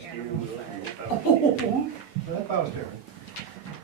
the animal side. Oh, that was different.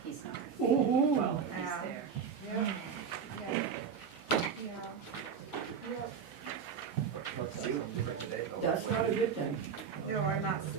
He's not. Oh, Well, he's Yeah. there. Yeah. Yeah. Yep. That's not a good thing. No, I'm not served.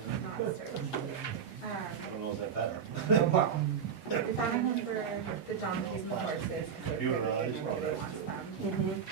I don't know if that's better. We found a home for the donkeys and the horses, because they're pretty and nobody wants them.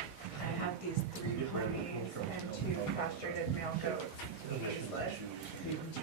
I have these 3 ponies and 2 castrated male goats. Faceless.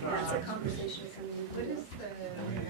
That's a conversation for me. What is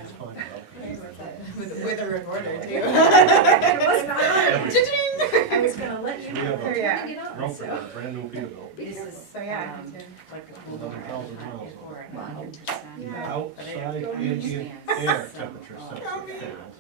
It's fine. with a recorder too? It was not. Cha-ching! I was gonna let you know. Yeah. Turn it on. No, for a brand new Peterbilt. This is, So yeah, me too. like a 11,000 miles. or 100%. Yeah. Outside ambient air temperature sensor fails.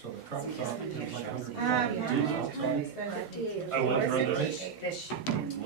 So the truck thought it was like 100 degrees outside. I went through This, this. this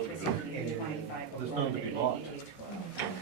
physically 25. There's none to be bought.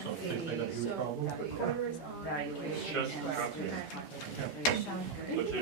So if they got a huge problem. Recorder's on. Valuation Just and the truck. population. But you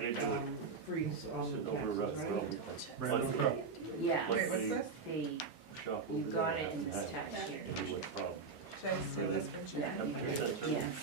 didn't Freeze on the sit over taxes, rough right? road. Brand new truck. Yes, Wait, what's this? the, Shop you over got there it in this had tax year. and he went from Should I steal this from Yeah, Sharon? yes.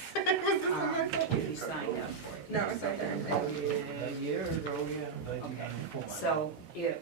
If you signed up for it. No, it's right there. Oh, yeah, a year ago, yeah. 1994. So it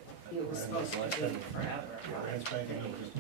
was supposed to be forever. Brand spanking new, just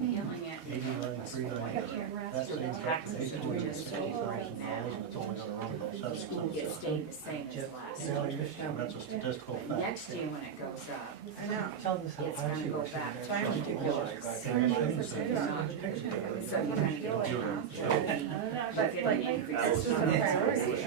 Repealing it. 89,390. That same truck, Taxes were just so $850,000 right now. and it's only gonna run about It 7,000. stayed the same as last year. That's a statistical fact. Next year when it goes up, I know. it's gonna go back to Time to go. 26. So you're gonna get a But like, increase. this is a priority.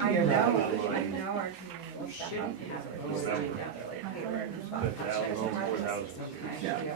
I know our We community shouldn't have it all signed up. but the house, 4,000, Okay.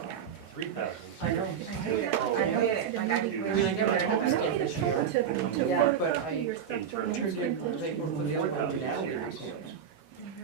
3,000. I know. I hate it, I hate it, like I think we I mean, I should never get rid told of you it. this year, Yeah. but I turned in the paper for the other one down.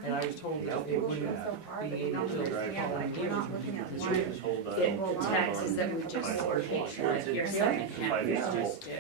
And I was told that it wouldn't It's so hard, be but you able don't to. understand, like, we're not looking at one. Just hold that. The taxes that we just paid, like your second half is just due.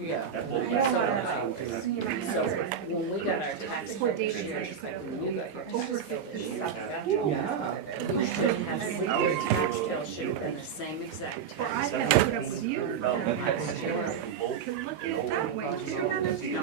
Yeah. That I whole don't back wanna, side. like, see my So neighbors. when we got our tax Poor bill this David year, had to put up when you got your over tax bill this year, Yeah. you should have seen your tax bill should have been the same exact Well, I tax. had to put up with you. No, Last year. You can look at it that way too. No,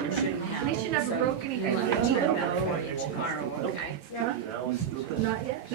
we shouldn't have. At least you never So broke anything. we'll let you know for you tomorrow, okay? Now it's Not yet.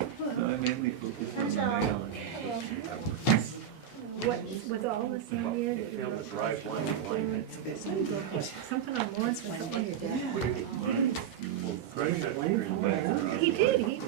I mainly focus on the mail. What, was all the same year that you failed wrote? to drive one line. Something on Lawrence was on your dad. Well, Greg got here in bed. He did, he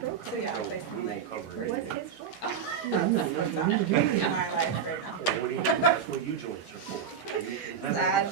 broke So it. yeah, So basically, we like, won't cover It was anything. his fault. what's happening in my life right now. Well, what do you, that's what you joints are for. You can Let's add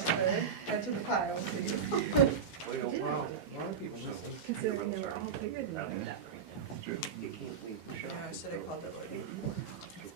to the pile, please. Wait, no problem. A lot of people say. Considering they were all bigger than that. You can't leave the shop. I should have called it Lloyd.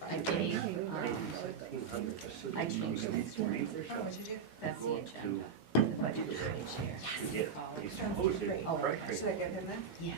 I gave, 1,500 I changed this one. What would you do? That's the agenda, the budget for each year. Yeah, he's supposed to, Should I frustrated. get him then? Yes.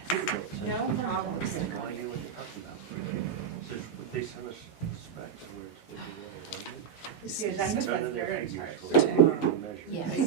No problem. Why are you what you're talking about? Says, but they sent us specs where it's what you want, right? The agenda was None of their very figures hard go to to measure. Yes.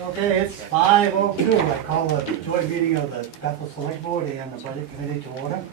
Okay, it's 5:02. I call the joint meeting of the Bethel Select Board and the Budget Committee to order.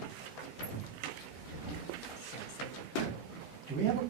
Do we have a,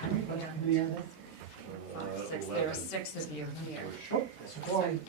how many Budget Committee are there? Six, there are 6 of you here. Oh, that's a quorum.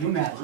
You matter.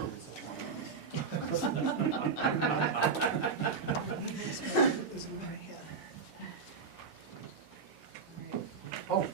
Oh,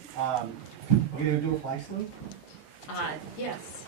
we gonna do a flag salute? Yes,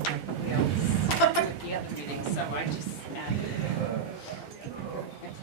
Okay. we always do at the other meeting, so I just added.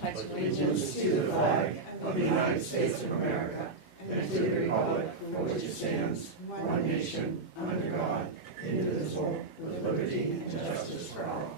I pledge allegiance to the flag of the United States of America and to the republic for which it stands, one nation, under God, indivisible, with liberty and justice for all.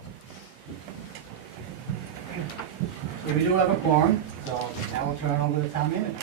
So we do have a quorum, so now we'll turn over the town manager.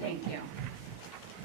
Thank you.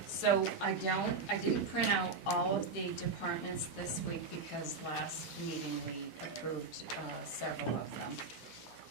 So I didn't print out all of the departments this week because last meeting we approved several of them.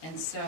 And so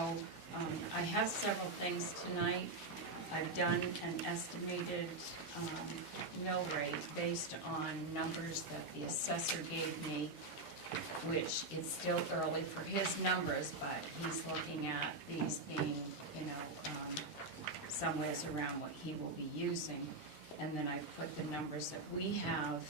I have several things tonight I've done an estimated, mill rate based on numbers that the assessor gave me, which it's still early for his numbers, but he's looking at these being, somewheres around what he will be using. And then I put the numbers that we have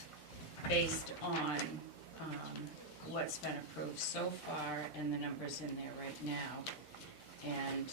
based on, what's been approved so far and the numbers in there right now. And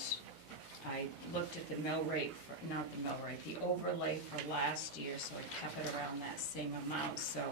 I looked at the mill rate for, not the mill rate, the overlay for last year, so I kept it around that same amount. So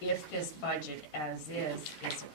if this budget as is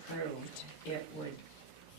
approved, it would,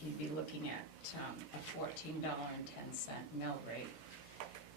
you'd be looking at a $14.10 mill rate,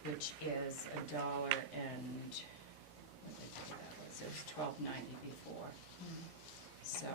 which is $1 and, what did I do that was? It was $12.90 before. So,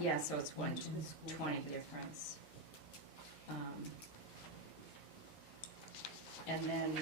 yeah, so it's 120 difference. And then,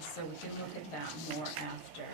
so we can look at that more after.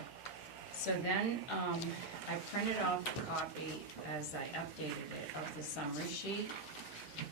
So then, I printed off a copy as I updated it of the summary sheet,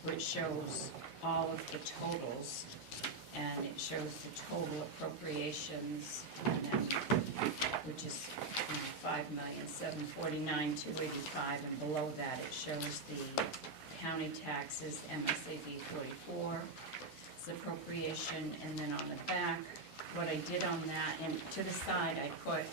which shows all of the totals, and it shows the total appropriations, and then, which is $5,749,285, and below that it shows the county taxes, MSAB 44, it's appropriation, and then on the back, what I did on that, and to the side I put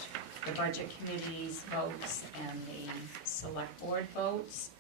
the budget committee's votes and the select board votes.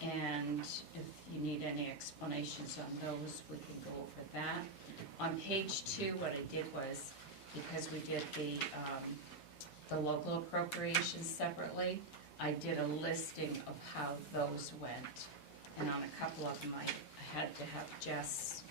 And if you need any explanations on those, we can go over that. On page 2, what I did was, because we did the local appropriations separately, I did a listing of how those went. And on a couple of them, I had to have Jess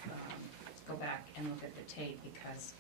go back and look at the tape, because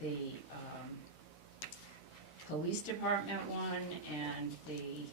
the police department one and the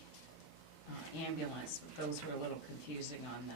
ambulance, those were a little confusing on the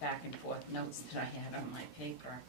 back and forth notes that I had on my paper.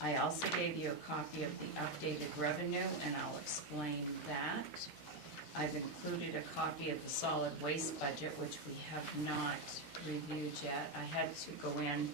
I also gave you a copy of the updated revenue, and I'll explain that. I've included a copy of the solid waste budget, which we have not reviewed yet. I had to go in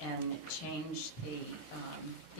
and change the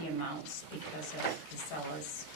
amounts because of Casella's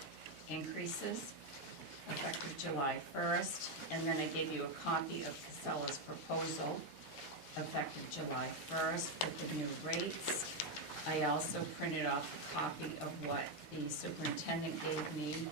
increases effective July 1st. And then I gave you a copy of Casella's proposal effective July 1st with the new rates. I also printed off a copy of what the superintendent gave me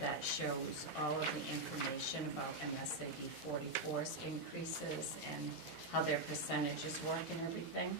that shows all of the information about MSAB 44's increases and how their percentages work and everything.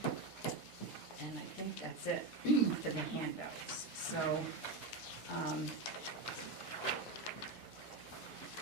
And I think that's it for the handouts. So,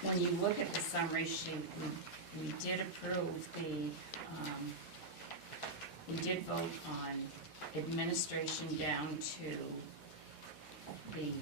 when you look at the summary sheet, we did approve the, we did vote on administration down to the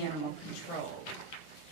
animal control.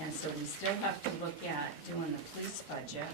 And so we still have to look at doing the police budget.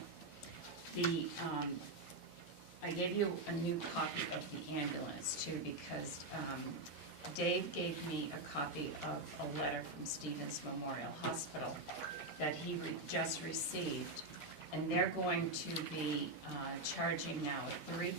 I gave you a new copy of the ambulance too, because Dave gave me a copy of a letter from Stevens Memorial Hospital that he just received, and they're going to be charging now a 3%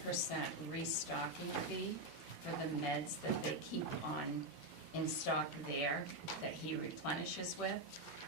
restocking fee for the meds that they keep on in stock there that he replenishes with.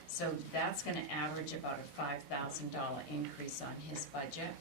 So that's gonna average about a $5,000 increase on his budget.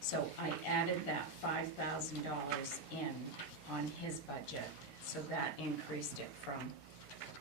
So I added that $5,000 in on his budget, so that increased it from,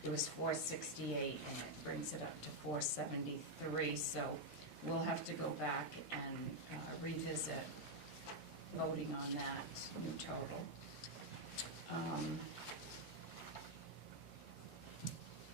it was $468 and it brings it up to $473. So we'll have to go back and revisit voting on that new total.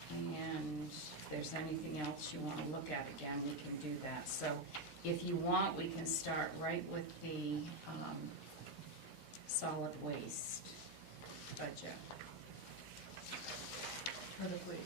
And if there's anything else you want to look at again, we can do that. So if you want, we can start right with the solid waste budget. For the police.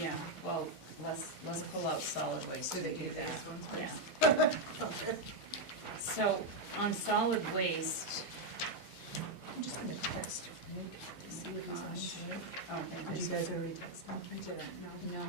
Yeah, well, let's pull out solid waste So to they do do that. this one Yeah. first? Okay. So on solid waste, I'm just gonna text her. See what this one Gosh. said. Oh, Did thank you you. guys already text me? I didn't, no. No.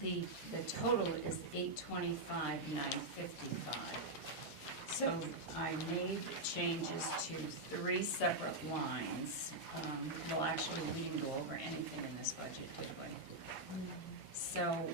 the total is 825,955. So I made changes to 3 separate lines. Well, actually, we didn't go over anything in this budget, did we? So,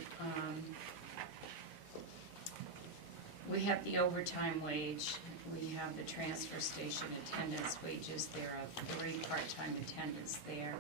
we have the overtime wage, we have the transfer station attendance wages. There are 3 part-time attendants there.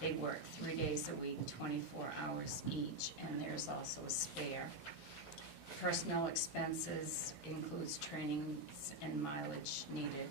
They work 3 days a week, 24 hours each, and there's also a spare. Personnel expenses includes trainings and mileage needed.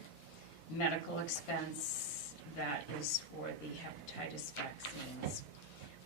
Medical expense, that is for the hepatitis vaccines.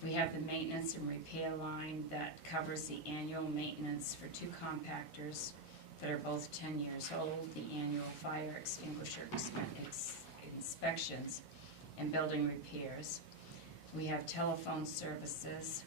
We have the maintenance and repair line that covers the annual maintenance for 2 compactors that are both 10 years old, the annual fire extinguisher inspections, and building repairs. We have telephone services.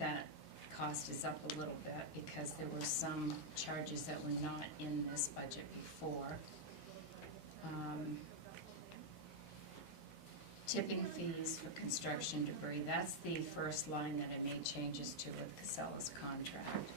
That cost is up a little bit because there were some charges that were not in this budget before. Tipping fees for construction debris, that's the first line that I made changes to with Casella's contract.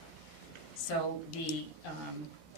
So the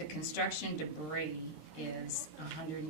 construction debris is $125 a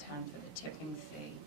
ton for the tipping fee.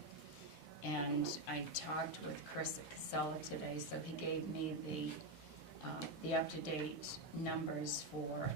And I talked with Chris at Casella today, so he gave me the up-to-date numbers for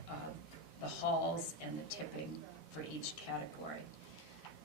the hauls and the tipping for each category.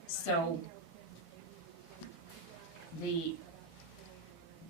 So the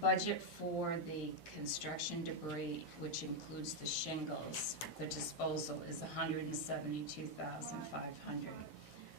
budget for the construction debris, which includes the shingles, the disposal, is $172,500.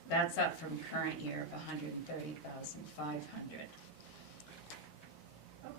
That's up from current year of $130,500.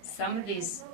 Some of these,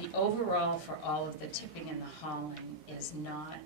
the overall for all of the tipping and the hauling is not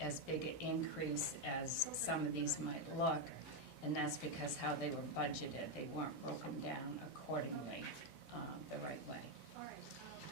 as big an increase as some of these might look, and that's because how they were budgeted. They weren't broken down accordingly the right way.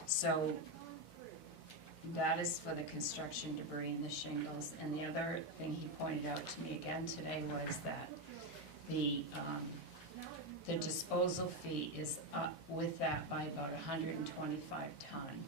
So that is for the construction debris and the shingles. And the other thing he pointed out to me again today was that the disposal fee is up with that by about 125 ton,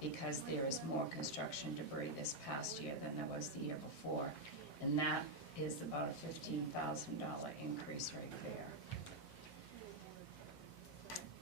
because there is more construction debris this past year than there was the year before, and that is about a $15,000 increase right there.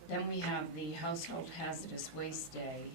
Then we have the Household Hazardous Waste Day.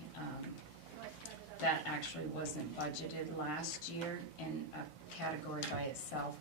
That actually wasn't budgeted last year in a category by itself.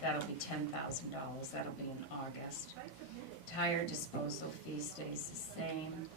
That'll be $10,000, that'll be in August. Tire disposal fee stays the same.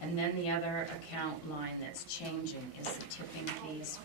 And then the other account line that's changing is the tipping fees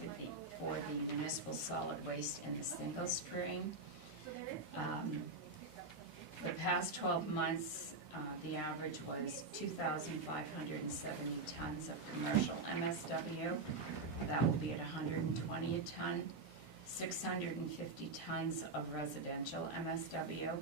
for the municipal solid waste and the single stream. The past 12 months, the average was 2,570 tons of commercial MSW. That will be at 120 a ton. 650 tons of residential MSW.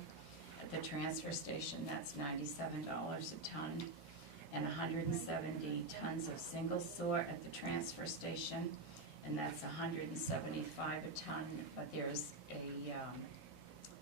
At the transfer station, that's $97 a ton. And 170 tons of single sort at the transfer station, and that's 175 a ton, but there's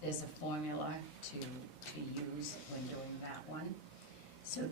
a formula to use when doing that one. So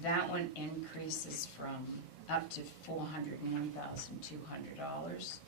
that one increases from up to $401,200.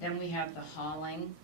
Then we have the hauling,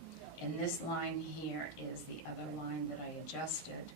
and this line here is the other line that I adjusted,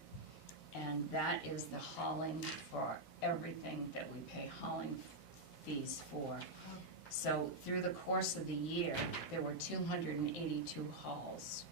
and that is the hauling for everything that we pay hauling fees for. So through the course of the year, there were 282 hauls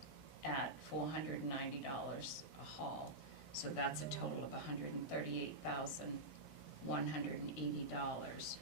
at $490 a haul. So that's a total of $138,180.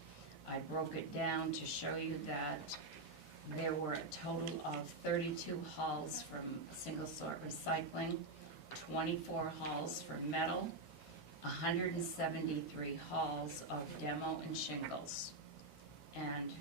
I broke it down to show you that there were a total of 32 hauls from single sort recycling, 24 hauls for metal, 173 hauls of demo and shingles, and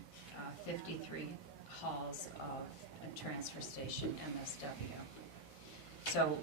53 hauls of a transfer station MSW. So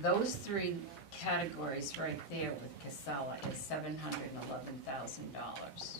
those 3 categories right there with Casella is $711,000,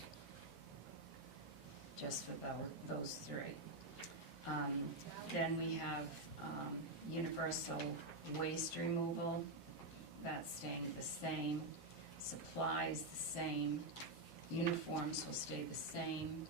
just for those 3. Then we have universal waste removal, that's staying the same. supplies the same, uniforms will stay the same,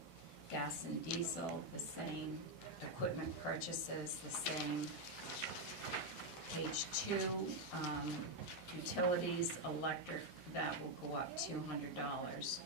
gas and diesel the same, equipment purchases the same. Page 2, utilities, electric, that will go up $200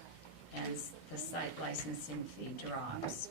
as the site licensing fee drops.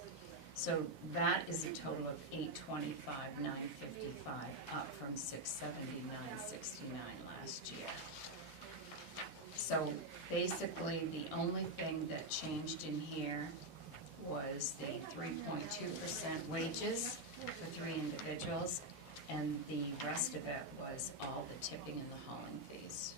So that is a total of $825,955, up from $679.69 last year. So basically, the only thing that changed in here was the 3.2% wages for 3 individuals, and the rest of it was all the tipping and the hauling fees.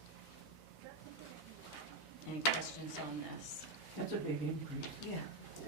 Any questions on this? That's a big increase.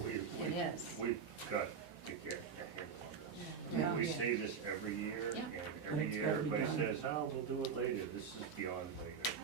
It is. We've got to get a handle on Yeah. this. We say this every year, Yeah. and every it's year gotta be everybody done. says, oh, we'll do it later. This is beyond later.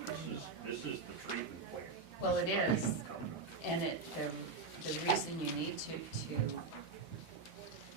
This is the treatment plan. Well, it is, Coming up. and the reason you need to,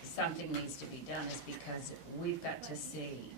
something needs to be done is because we've got to see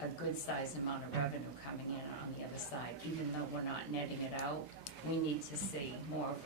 a good size amount of revenue coming in on the other side. Even though we're not netting it out, we need to see more of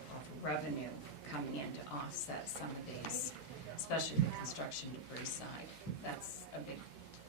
revenue coming in to offset some of these, especially the construction debris side. That's a big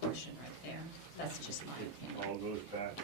portion right there. That's just my It opinion. all goes back to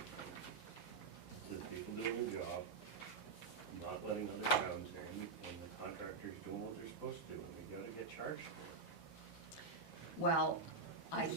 the people doing their job, not letting other towns in, and the contractors doing what they're supposed to do, and they gotta get charged for it. Well, I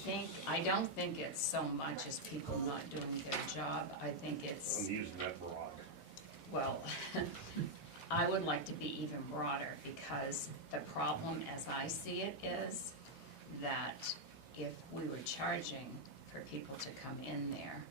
don't think it's so much as people not doing their job. I think it's, I'm using that broad. well, I would like to be even broader, because the problem as I see it is that if we were charging for people to come in there,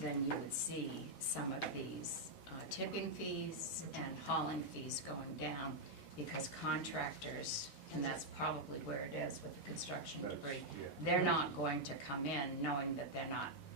then you would see some of these tipping fees and hauling fees going down, because contractors, and that's probably where it is with the construction That's- debris, yeah. they're not going to come in knowing that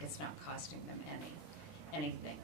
it's not costing them anything.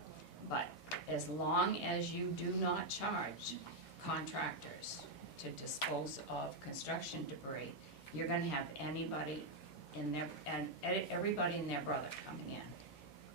But as long as you do not charge contractors to dispose of construction debris, you're gonna have anybody in their, and everybody and their brother coming in.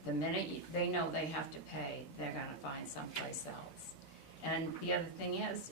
The minute they know they have to pay, they're gonna find someplace else. And the other thing is,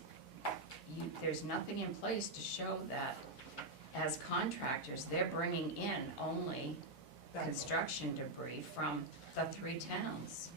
there's nothing in place to show that as contractors, they're bringing in only construction debris from the 3 towns.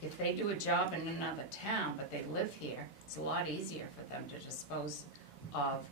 If they do a job in another town, but they live here, it's a lot easier for them to dispose of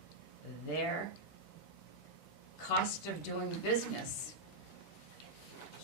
their cost of doing business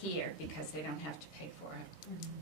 here, because they don't have to pay for it.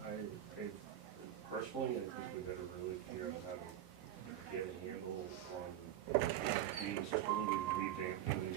I personally, I think we gotta really figure out how to get a handle on these totally revamping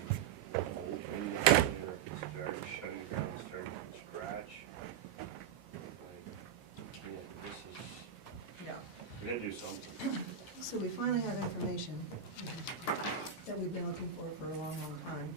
the whole thing down there, start shutting down, start from scratch. Like, yeah, this is, Yeah. we gotta do something. So we finally have information that we've been looking for a long, long time.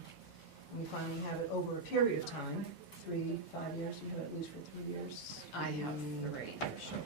And we finally have it over a period of time, 3, 5 years, you have it at least for 3 years. I have 3, for sure.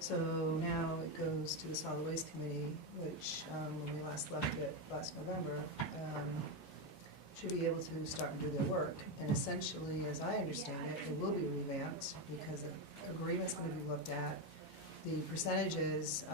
So now it goes to the solid waste committee, which, when we last left it last November, should be able to start and do their work. And essentially, as I understand it, it will be revamped, because the agreement's gonna be looked at. The percentages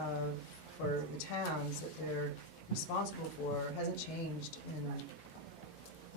for the towns that they're responsible for hasn't changed in,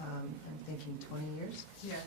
I'm thinking 20 years. Yeah.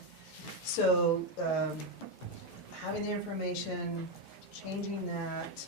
So, having the information, changing that,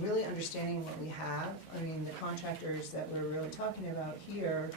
really understanding what we have. I mean, the contractors that we're really talking about here,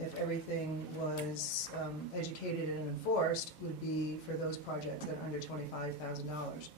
if everything was educated and enforced, would be for those projects that are under $25,000.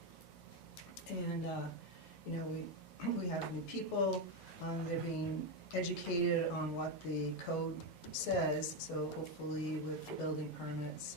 And, you know, we have new people, they're being educated on what the code says, so hopefully with the building permits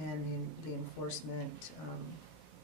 and the enforcement,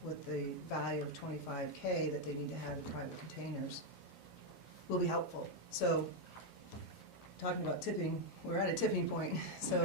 with the value of $25K that they need to have in private containers, will be helpful. So, talking about tipping, we're at a tipping point, so,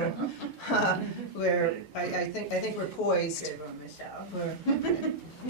where I think we're poised. Good one, Michelle.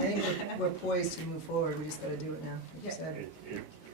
I think we're poised to move forward, we just gotta do it now, like you said.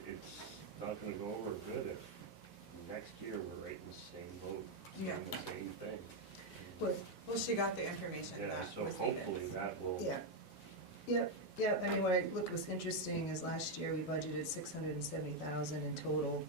It's not gonna go over good if next year we're right in the same boat, Yeah. saying the same thing. Well, she got the information Yeah, that so was needed. hopefully that will. Yeah, yep, I mean, what I looked was interesting is last year we budgeted 670,000 in total.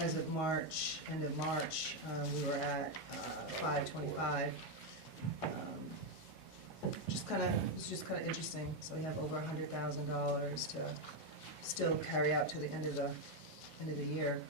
As of March, end of March, we were at 525. It's just kinda interesting, so we have over $100,000 to still carry out to the end of the year.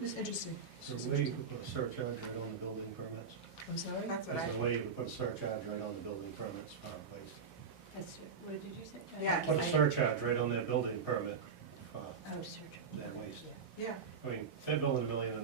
It's interesting. There's a way you could put a surcharge right on the building permits. I'm sorry? That's what I, There's a way you could put a surcharge right on the building permits for our place. That's, what did you say? Yeah. Put a surcharge right on their building permit for Oh, search. their waste. yeah, I mean, if they're building $1.5 million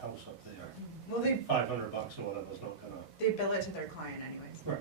house up there, well, $500 or whatever's not gonna, they bill it to their client anyways. right,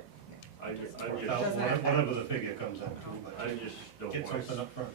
I just, Doesn't affect- whatever the figure comes out to, I but just don't get want something to up front.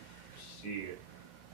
see it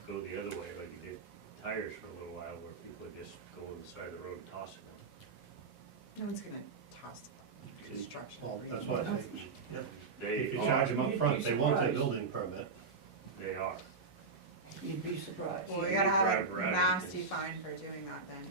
go the other way, like you did tires for a little while, where people would just go on the side of the road and toss it. No one's gonna toss construction. Well, that's what I think. They If you are, charge them up You'd front, be they want their surprised. building permit. they are. You'd be surprised. Well, we gotta have Drive a around nasty because- fine for doing that then.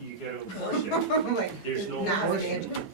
You gotta enforce it. Like, There's no nasty. enforcement.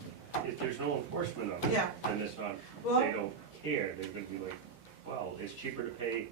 If there's no enforcement of it, Yeah. then it's not, Well- they don't care, they're gonna be like, well, it's cheaper to pay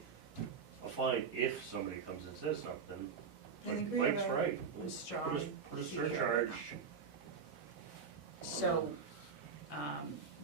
a fine if somebody comes and says something. I think Like we have Mike's a right, strong put a surcharge. So,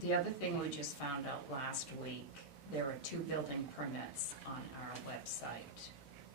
the other thing we just found out last week, there are 2 building permits on our website,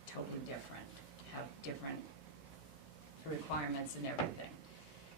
totally different, have different requirements and everything.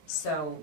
So,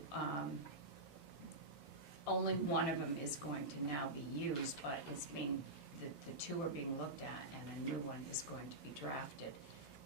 only one of them is going to now be used, but it's being, the 2 are being looked at and a new one is going to be drafted.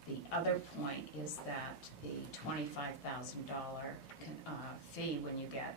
The other point is that the $25,000 fee when you get,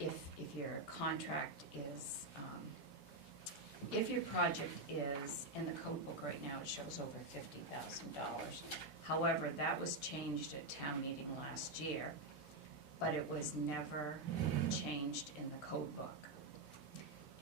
if your contract is, if your project is, in the code book right now, it shows over $50,000. However, that was changed at town meeting last year, but it was never changed in the code book.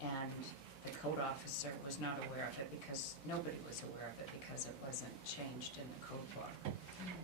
And the code officer was not aware of it because nobody was aware of it because it wasn't changed in the code book.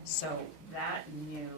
So that new,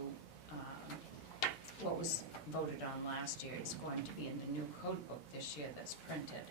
what was voted on last year is going to be in the new code book this year that's printed.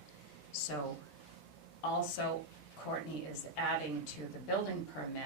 So also Courtney is adding to the building permit,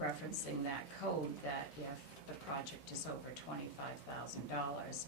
referencing that code that if the project is over $25,000,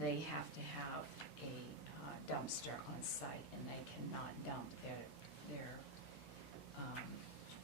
they have to have a dumpster on site and they cannot dump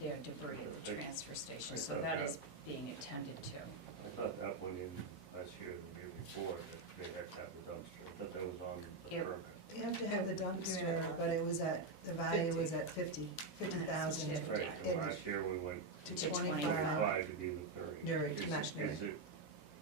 their debris at the transfer station. So that is being attended to. I thought that went in last year, the year before, that they had to have the dumpster, I thought that was on the It- permit. You have to have the dumpster, but it was at, the value was at 50,000 50. Right, It and was last year we went to To 25. 25 to be the 30. During Is it- national. Is it,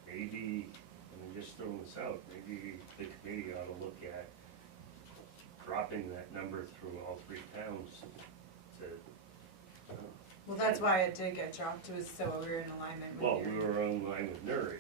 maybe, I mean, just throwing this out, maybe the committee ought to look at dropping that number through all 3 towns to, Well, that's why it did get dropped, was so we were in alignment with well, your. we were on line with Nuri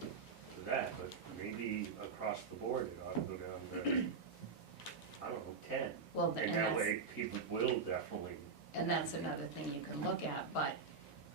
for that, but maybe across the board it ought to go down to, I don't know, 10. Well, And that way people will definitely, and that's another thing you can look at, but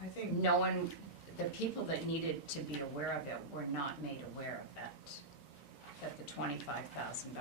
I think, no one, the people that needed to be aware of it were not made aware of that the $25,000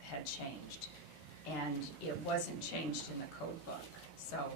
had changed. And it wasn't changed in the code book, so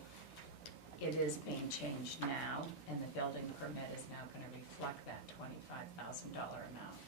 it is being changed now, and the building permit is now gonna reflect that $25,000 amount.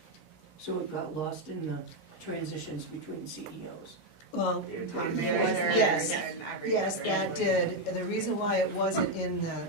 So it got lost in the transitions between CEOs. Well, it- town it- manager Yes. and every. yes, that did. The reason why it wasn't in the,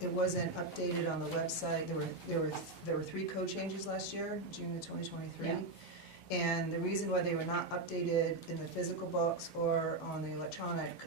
it wasn't updated on the website, there were 3 code changes last year, June of 2023. Yeah. And the reason why they were not updated in the physical books or on the electronic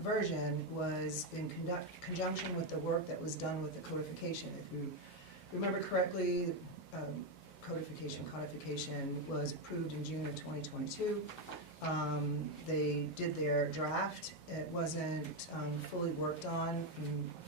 version was in conjunction with the work that was done with the codification. If you remember correctly, codification was approved in June of 2022. They did their draft. It wasn't fully worked on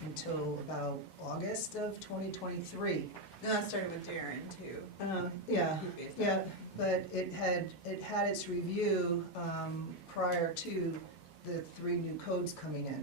until about August of 2023. No, that started with Darren too. Yeah, Who based yeah, that. but it had its review prior to the 3 new codes coming in.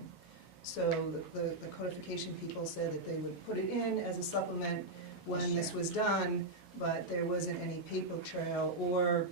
So the codification people said that they would put it in as a supplement when this was done, but there wasn't any paper trail or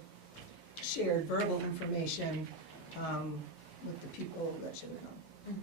shared verbal information with the people that should have known.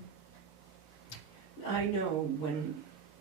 I know when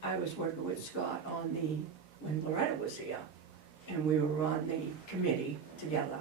I was working with Scott on when Loretta was here, and we were on the committee together,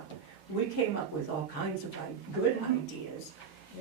we came up with all kinds of good ideas,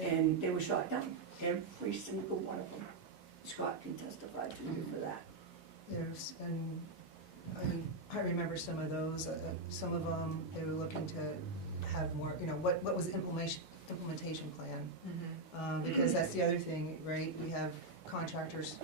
and they were shot down, every single one of them. Scott can testify to you for that. There's, and I remember some of those, some of them, they were looking to have more, what was the implementation plan? Because that's the other thing, right, we have contractors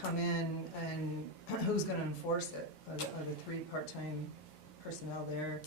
come in, and who's gonna enforce it? Are the 3 part-time personnel there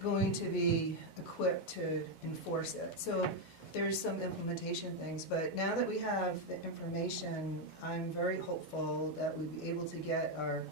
going to be equipped to enforce it? So there's some implementation things, but now that we have the information, I'm very hopeful that we'll be able to get our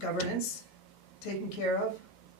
governance taken care of,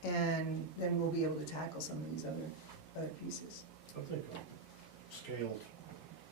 and then we'll be able to tackle some of these other pieces. I think a scaled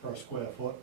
per square foot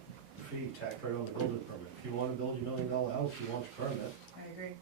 fee tacked right on the building permit. If you wanna build your $1 million house, you want your permit, I agree.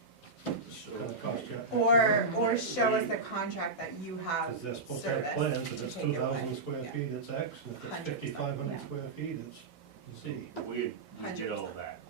it's gonna cost you. Or show us the contract that you have Cause they're supposed to have service plans, if to it's take it 2,000 away. square Yeah. feet, it's X, and if it's 100%, 5,500 yeah. square feet, it's Z. We did all 100%. that,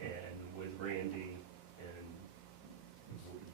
and with Randy, and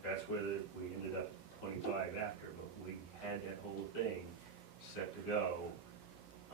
that's where we ended up 25 after, but we had that whole thing set to go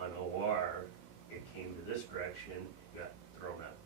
on OR. It came to this direction, got thrown out.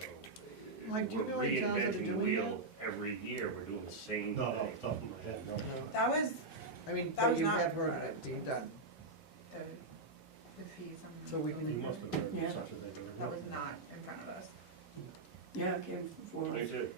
So, Mike, do you we're know any towns that are reinventing the doing wheel every year, we're doing the same Not off thing. the top of my head, no. That was I mean, That but was you not- have heard of it being done, the fees on. so we You can, must have heard Yeah. such a thing. That was not in front of us. Yeah, it came before Me us. too.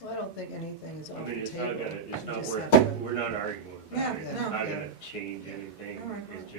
Well, I don't think anything is I off mean, the it's table. not gonna, it's not Just worth, have to- we're not arguing about Yeah, it, it's no. not Yeah. gonna change anything, Alright. it's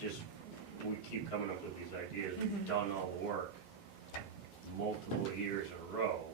just, we keep coming up with these ideas, Mhm. we've done all the work multiple years in a row.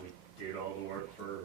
We did all the work for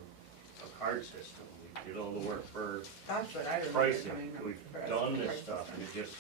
a card system, we did all the work for That's what I remember pricing, coming up we've for us, done the this price stuff, and system. it just,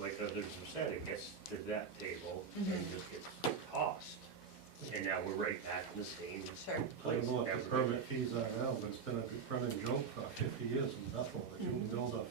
like others have said, it gets to that table Mhm. and just gets tossed. And now we're right back in the same Sure. I place. don't know what the every- permit fees are now, but it's been a running joke for 50 years in Bethel, that you can build a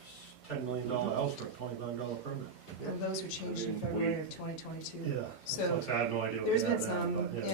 $10 million house for a $25 permit. And those were changed in I mean, February we- of 2022. Yeah, So, I have no idea what There's they been are now, some, but yeah.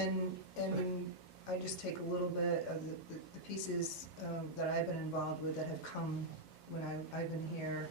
and I just take a little bit of the pieces that I've been involved with that have come when I've been here.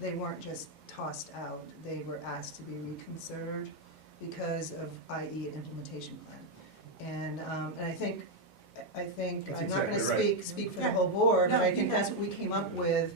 They weren't just tossed out, they were asked to be reconsidered because of, i.e., an implementation plan. And I think, That's I'm not gonna exactly right. speak for the Yeah. whole board, but No, I think you that's can. what we came up with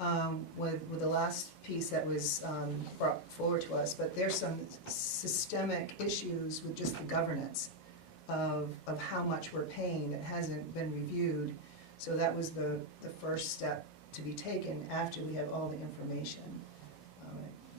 the last piece that was brought forward to us. But there's some systemic issues with just the governance of how much we're paying that hasn't been reviewed. So that was the first step to be taken after we have all the information.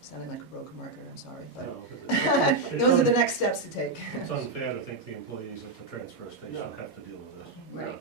Sounding like a broken record, I'm sorry, but No, 'cause it's those are the un- next steps to take. It's unfair to think the employees at the transfer station No. have to deal with this. Right. I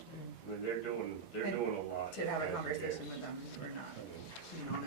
mean, they're doing And a lot. To have a as it conversation is. with them, we're not I mean, keen on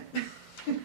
it.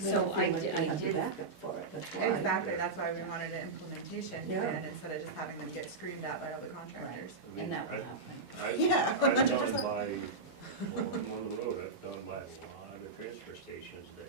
They So don't feel I like did- they I have the did- backup for it, that's why. Exactly, that's why we wanted an implementation Yeah. plan instead of just having them get screamed at by other contractors. I mean, And that will I- happen. Yeah, I've gone 100%. by, well, I'm on the road, I've gone by a lot of transfer stations that,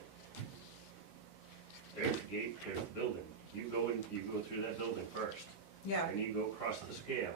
there's the gate, there's the building, you go through that building first, Yeah, then you go across the scale,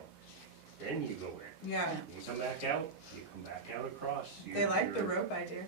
then you go in. yeah, You come back out, you come back out across. they like the you're- rope idea.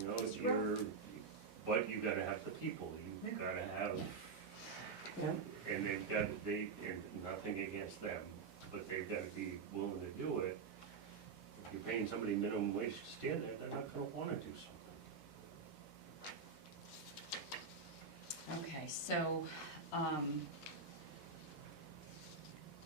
You know, It's but you gotta have the people, you Yeah. gotta have, Yeah. and and nothing against them, but they've gotta be willing to do it. If you're paying somebody minimum wage to stand there, they're not gonna wanna do something. Okay, so,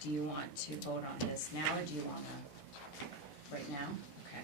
do you want to vote on this now, or do you wanna, right now? Okay.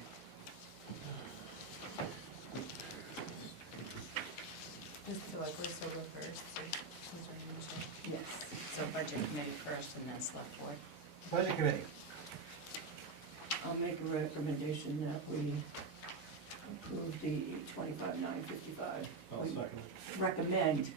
Just to like, we're sober first, so who's our initial? Yes. So budget committee first and then select board. Budget committee, I'll make a recommendation that we approve the 25,955. I'll second it. Recommend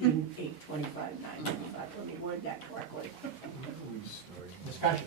the 825,955, let me word that correctly. Discussion.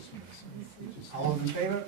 All those in favor?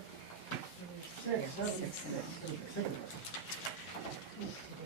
Six.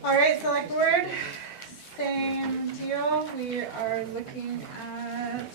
All right, select board, same deal. We are looking at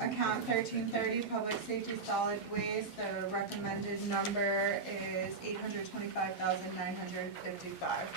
account 1330, public safety solid waste. The recommended number is 825,955.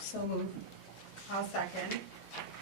So moved. I'll second.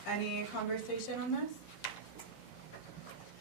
Any conversation on this?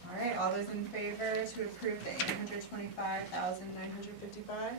All right, all those in favor to approve the 825,955?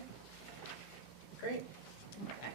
Great. Okay.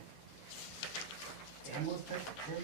Ambulance tax, Terry?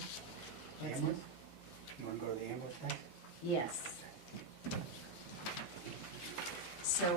Ambulance? You wanna go to the ambulance tax? Yes. So,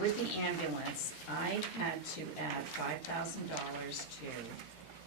with the ambulance, I had to add $5,000 to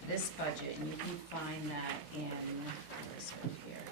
this budget, and you can find that in, where is it here?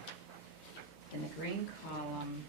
In the green column,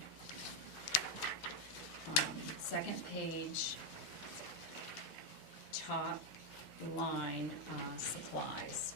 second page, top line, supplies.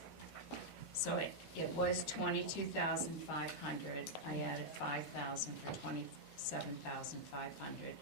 So it was 22,500, I added 5,000 for 27,500.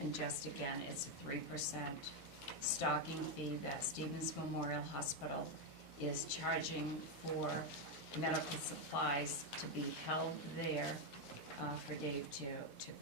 And just again, it's a 3% stocking fee that Stevens Memorial Hospital is charging for medical supplies to be held there for Dave to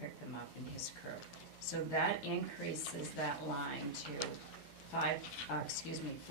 pick them up in his crew. So that increases that line to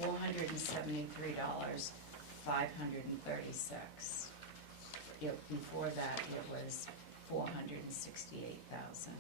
$473, 536. Before that, it was 468,000.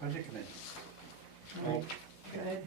Budget committee. I'll, Good.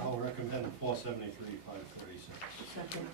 I'll recommend 473, 536. Second.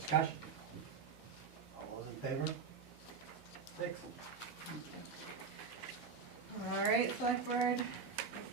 Discussion. All those in favor? Six. All right, select board,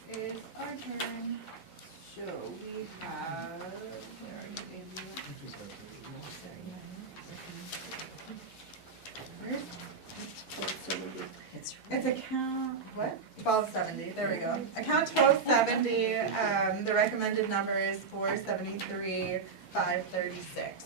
it is our turn. So we have, where are you, Andrew? Where's, it's account, what? 1270, there we go. Account 1270, the recommended number is 473,536.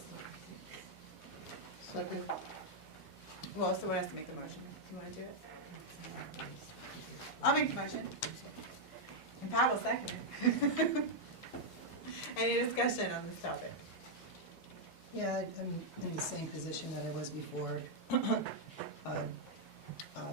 Second. Well, someone has to make the motion. You wanna do it? I'll make the motion. And Pat will second it. Any discussion on this topic? Yeah, I'm in the same position that I was before.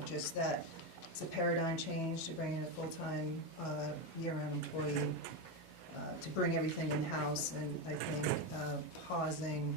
Just that it's a paradigm change to bring in a full-time, year-round employee, to bring everything in-house, and I think pausing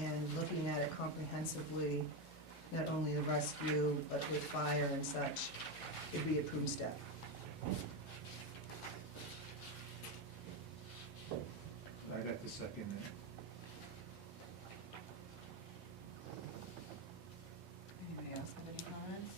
and looking at it comprehensively, not only the rescue, but with fire and such, would be a prudent step. I'd have to second that. Anybody else have any comments?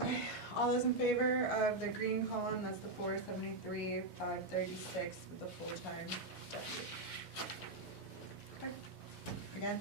Okay, all those in favor of the green column, that's the 473,536 with the full-time deputy. Okay. Again?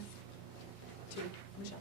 Two, Michelle.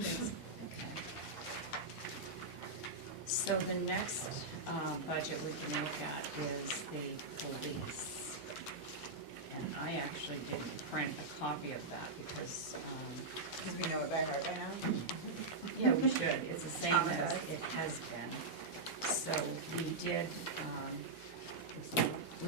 Thanks. Okay. So the next budget we can look at is the police. And I actually didn't print a copy of that because, Because we know it by heart by now. yeah, we should, it's the same as it has been. So we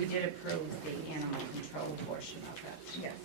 did approve the animal control portion of it. Yes.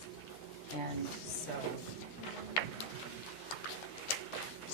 And so,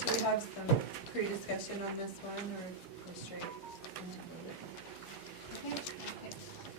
Do we have some pre-discussion on this one, or straight? Okay.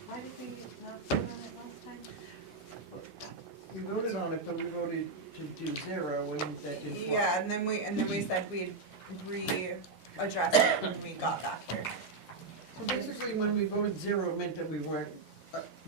Why did we not vote on it last time? We voted on it, but we voted to do zero, and that didn't fly. Yeah, and then we said we'd readdress it when we got back here. So basically, when we voted zero, it meant that we weren't.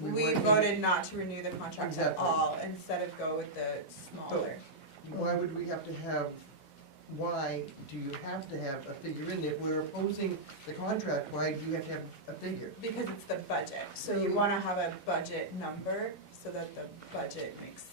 We weren't- voted not to renew the contract at Exactly. all, instead of go with the smaller. Why would we have to have, why do you have to have a figure in there? If we're opposing the contract, why do you have to have a figure? Because it's the budget, so you wanna have a budget number so that the budget makes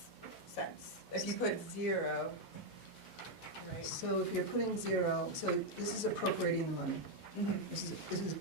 sense. If you put zero, right? So if you're putting zero, so this is appropriating the money. This is,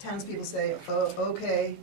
townspeople say, oh, okay,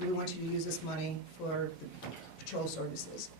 we want you to use this money for the patrol services.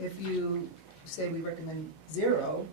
If you say we recommend zero,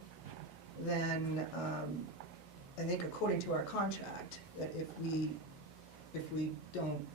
then, I think according to our contract, that if we don't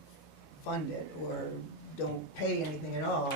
fund it or don't pay anything at all,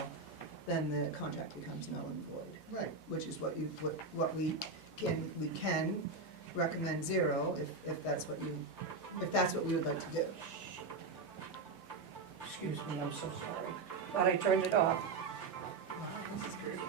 then the contract becomes null and void. Right. Which is what we can recommend zero if that's what we would like to do. Excuse me, I'm so sorry, but I turned it off. This is great.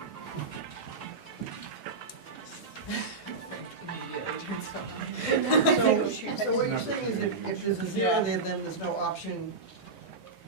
So what you're saying is if there's a zero there, then there's no option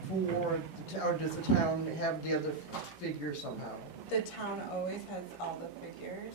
for the town, or does the town have the other figure somehow? The town always has all the figures,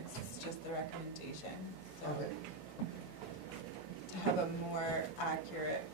it's just the recommendation, so. Okay. To have a more accurate,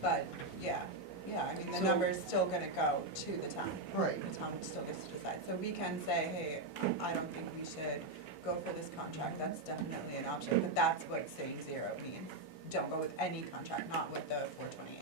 but yeah, I mean, the So- number's still gonna go to the town. Right. The town still gets to decide, so we can say, hey, I don't think we should go for this contract, that's definitely an option, but that's what saying zero means. Don't go with any contract, not with the 428.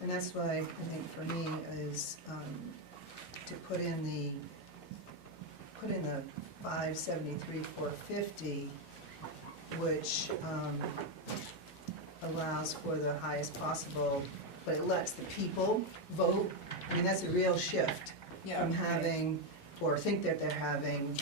And that's why I think for me is, to put in the 573, 450, which, allows for the highest possible, but it lets the people vote. I mean, that's a real shift Yeah. from having, or think that they're having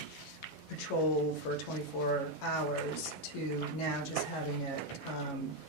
patrol for 24 hours to now just having it,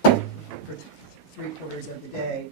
for 3/4 of the day.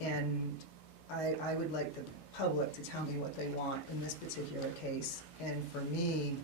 And I would like the public to tell me what they want in this particular case. And for me,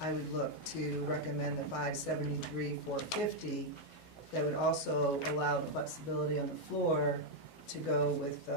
I would look to recommend the 573, 450. That would also allow the flexibility on the floor to go with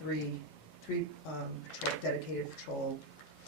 three patrol, dedicated patrol,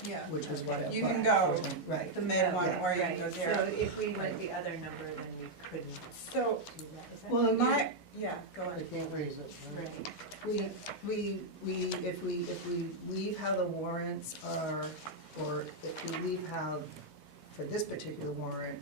Yeah. which was what it was. You can go Right. the mid one, Yeah. or you can go Right, zero. so if we went the other number, then we couldn't So, do that, is that? Well, yeah, go I ahead. can't raise it. Right. If we leave how the warrants are, or if we leave how, for this particular warrant,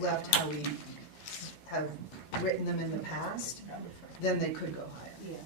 left how we have written them in the past, then they could go higher, Yeah,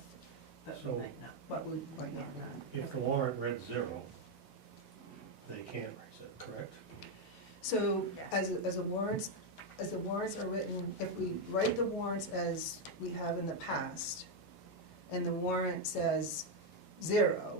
but So- we might not. but we might not. If the warrant read zero, they can't raise it, correct? So as the warrants are written, if we write the warrants as we have in the past, and the warrant says zero,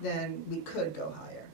then we could go higher.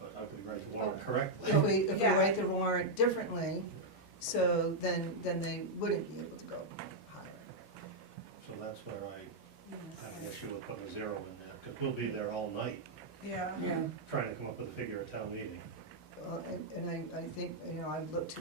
But how could we write the warrant correctly? If we Yeah. write the warrant differently, so then they wouldn't be able to go higher. So that's where I have an issue with putting a zero in there, because we'll be there all night Yeah. Yeah. trying to come up with a figure at town meeting. And I think, I've looked to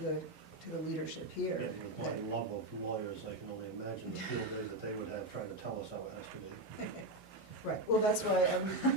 the leadership here. And with my love of lawyers, I can only imagine the field day that they would have trying to tell us how it has to be. Right, well, that's why,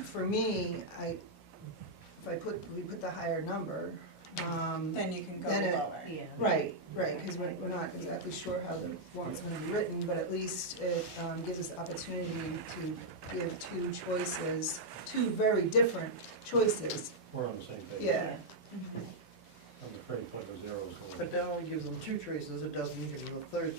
for me, if we put the higher number, Then you can go Then it- lower. Yeah. right, because we're not exactly sure how the warrant's gonna be written, but at least it gives us the opportunity to give two choices, two very different choices. We're on the same page. Yeah. I'm afraid putting a zero is But going. that only gives them two choices, it doesn't give them a third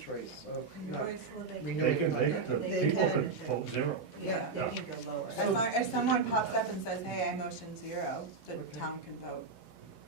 choice, so. Noise. We know They can, it's not- the They people can. could vote zero. Yeah, Yeah. they can go lower. As long as someone pops up and says, hey, I motion zero, the Okay. town can vote.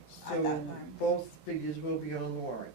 So At that time. both figures will be on the warrant.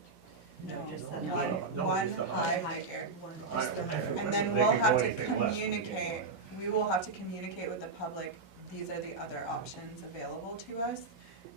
No, just the One, higher. one just the high figure. One. Just the Higher. higher. And then They we'll can have go to anything less than they can go communicate, higher. we will have to communicate with the public, these are the other options available to us,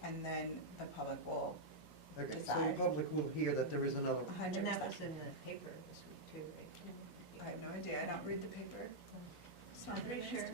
and then the public will Okay, so the Decide. public will hear that there is another. 100%. And that was in the paper this week too, right? I have no idea, I don't read the paper. It's not I'm pretty very sure.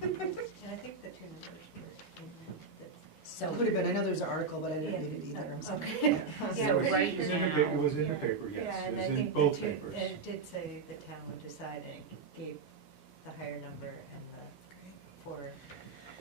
nice. And I think the two numbers were in there. So, Could have been, I know there was an article, but I didn't Yeah, read it either, I'm so- sorry. okay. Yeah, So pretty right sure. It was in the now- it was in the Yeah. paper, yes, Yeah, it and was I in think both the two, papers. it did say the town would decide and it gave the higher number and the four,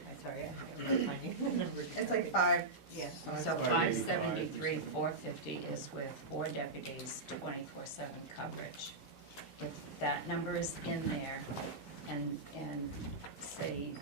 I'm sorry, I'm not finding the number. It's like 5. Yeah. so 585. 573, 450 is with 4 deputies, 24/7 coverage. If that number is in there and say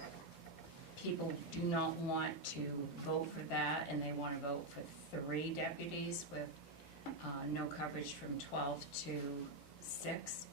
people do not want to vote for that, and they wanna vote for 3 deputies with, no coverage from 12 to 6,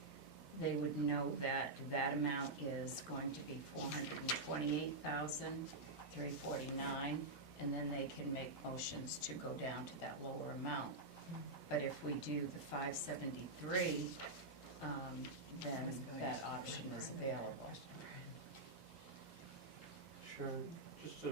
they would know that that amount is going to be $428,349, and then they can make motions to go down to that lower amount. But if we do the 573, then that option is available. Sharon, just a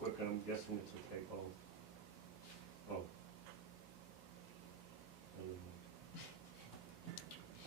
quick, I'm guessing it's a typo. Oh.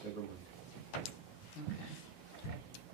Never mind. Okay.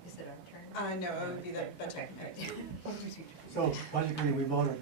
Is it our turn? No, it would be the budget committee. So budget committee, we voted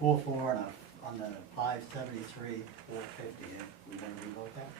4-4 on the 573, 450, we gonna revote that?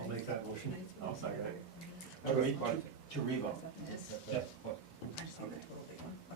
I'll make that motion. I'll second it. To revote. Yep.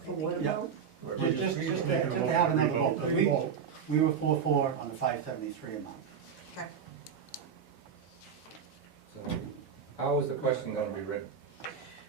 For what Yeah. amount? Just to have another vote, 'cause we were 4-4 on the 573 amount. Okay. So how is the question gonna be written?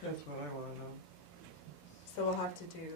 That's what I wanna know. So we'll have to do,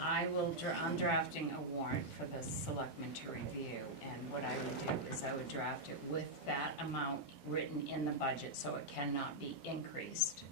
I'm drafting a warrant for the selectmen to review, and what I would do is I would draft it with that amount written in the budget, so it cannot be increased,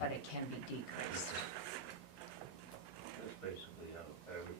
but it can be decreased. That's basically how average,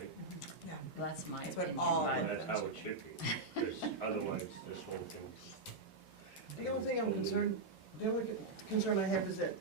right? That's my That's what opinion, all but- of That's how it should be, because otherwise this whole thing's. The only thing I'm concerned, the only concern I have is that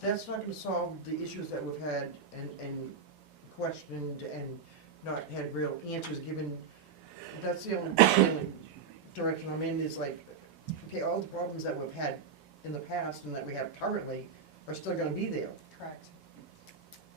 that's not gonna solve the issues that we've had and questioned and not had real answers given. That's the only direction I'm in, is like, okay, all the problems that we've had in the past and that we have currently are still gonna be there. correct.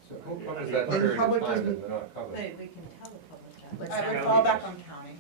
So who covers that And period public of time doesn't- that we're not covered? But we can tell the public that. I would fall back on county.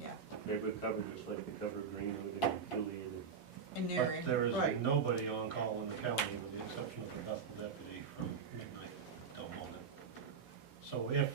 Yeah, They would cover just like they cover Greenwood and Gilead in But Newry. there is Right. nobody on call in the county with the exception of the Bethel deputy from midnight till morning. So if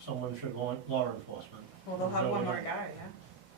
someone should want law enforcement. Well, they'll have no one more other- guy,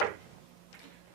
yeah.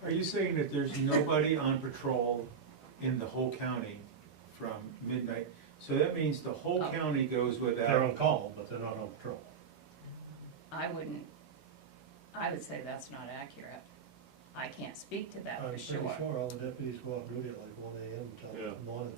Are you saying that there's nobody on patrol in the whole county from midnight? So that means the whole Oh. county goes They're on without, call, but they're not on patrol. I would say that's not accurate. I can't speak to that I'm for pretty sure. sure all the deputies go off duty at like 1 AM till Yeah. morning,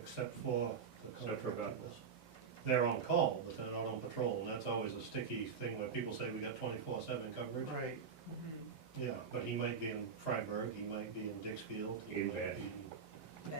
except for the Except for contract Bethel. people. They're on call, but they're not on patrol, and that's always a sticky thing where people say we got 24/7 coverage. Right. Yeah, but he might be in Freiburg, he might be in Dixfield. he In might bed. be in- But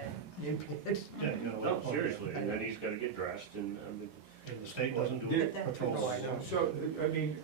Yeah, you gotta No, wait for it. seriously, and then he's gotta get dressed and, And the state doesn't do Did- patrol. Oh, I know. so, I mean,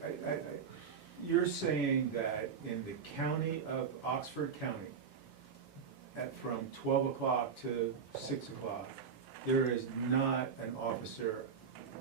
you're saying that in the county of Oxford County, from 12 o'clock to 6 o'clock, there is not an officer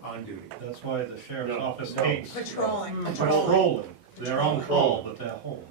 on duty. That's why the sheriff's No. office No. hates patrolling. patrolling. They're on Patrolling. call, but they're home.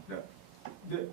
there's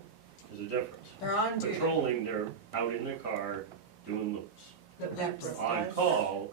a difference. They're on duty. Patrolling, they're out in their car doing loops. The police On does. call,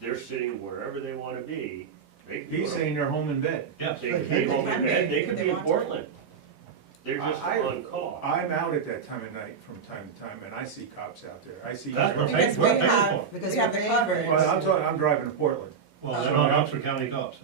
they're sitting wherever they wanna be. They can He's go- saying they're home in bed. Yes. They could be home in bed, they could be in want to. Portland. They're just I- on call. I'm out at that time of night from time to time, and I see cops out there. I see. That's what Because we're we paying have, for. we have the coverage, Well, I'm driving to Portland. Well, they're not Oxford County cops.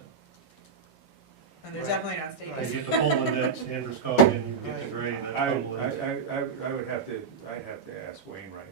and there's definitely not state. They get the Pullman, that's Andrew Scott, and you get the gray, and I that's Cumberland. would have to, I'd have to ask Wainwright.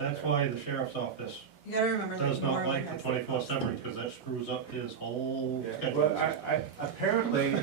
That's why the sheriff's office You gotta remember, like, does not Norwood like the has 24/7, because that screws up his whole Yeah, schedule. well, apparently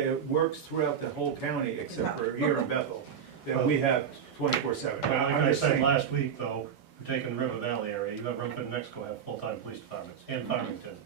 it works throughout the whole county except for here in Bethel, that we have 24/7. Well, like I'm I just said saying- last week, though, we're taking the River Valley area, you have Rumford and Mexico have full-time police departments, and Farmington.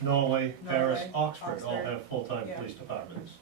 Norway, Paris, Norway, Oxford all Oxford. have full-time Yeah. police departments.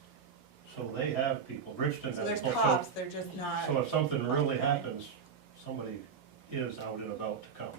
So they have people, Bridgeton So has. there's full- cops, they're just not. So if something really happens, somebody is out and about to come.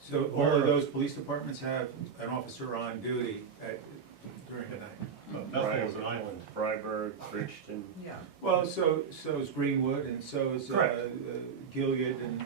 So all of those police departments have an officer on duty during the night? But Bethel is an island. Freiburg, Bridgeton, Yeah. Well, so is Greenwood, and so is Correct. Gilead, and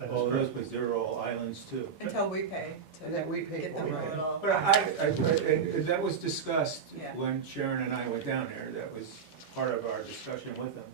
That is all those, correct. but they're all islands too. Until we pay And that to we pay get for them it. a little. But and that was discussed Yeah. when Sharon and I went down there, that was part of our discussion with them.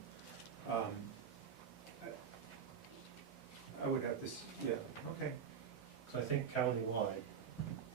I would have to, yeah, okay. So I think countywide,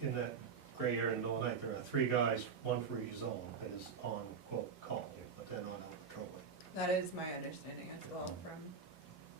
in that gray area in the middle of the night, there are 3 guys, 1 for each zone, that is on, quote, call, but they're not out patrolling. That is my understanding as well from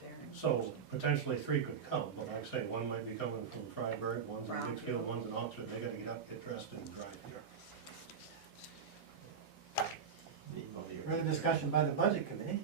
Darren. So potentially 3 could come, but like I say, 1 might be coming from Freiburg, 1's in Brownfield. Dixfield, 1's in Oxford, they gotta get up, get dressed, and drive here. Further discussion by the budget committee?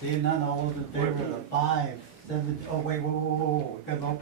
Seeing none, all those in favor of the 5, 7, oh, wait, whoa, we gotta vote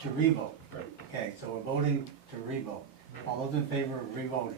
to revote. Right. Okay, so we're voting to revote. All those in favor of revoting?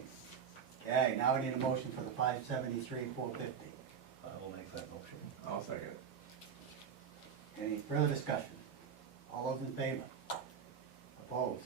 Okay, now we need a motion for the 573, 450. I will make that motion. I'll second it. Any further discussion? All those in favor? Opposed?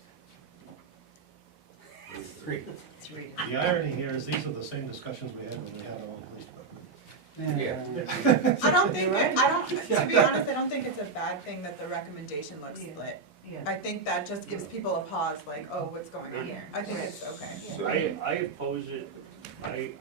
3. 3. The irony here is these are the same discussions we had when we had our own police department. Yeah. I don't think, Right. I don't, to be honest, I don't think it's a bad thing that the recommendation looks Yeah. split. Yeah. I think that just gives people a pause, like, oh, what's going on here? I think it's okay. So I oppose it, I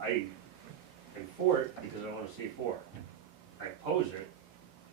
am for it because I wanna see 4. I oppose it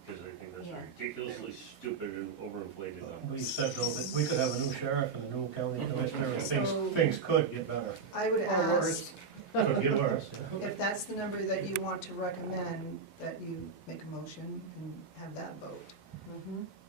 because I think that's a Yeah. ridiculously stupid and overinflated number. We said though that we could have a new sheriff and a new county commissioner, and So- things could get better, I would ask, could get worse. yeah. if that's the number that you want to recommend, that you make a motion and have that vote.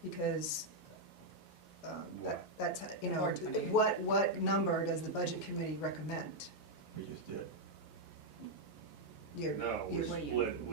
Because, that's, you know, More money. what number does the budget committee recommend? We just did. You're- No, we you're-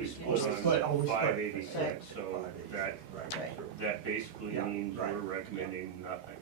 split on 586, so that, Right. that basically Yeah, means right. we're recommending nothing.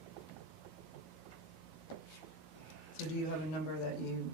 So do you have a number that you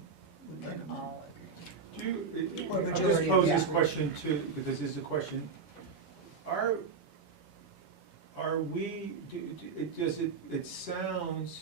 would Can recommend? all Do you, Or I'll just majority of pose this yeah. question too, because this is a question. Are we, it sounds,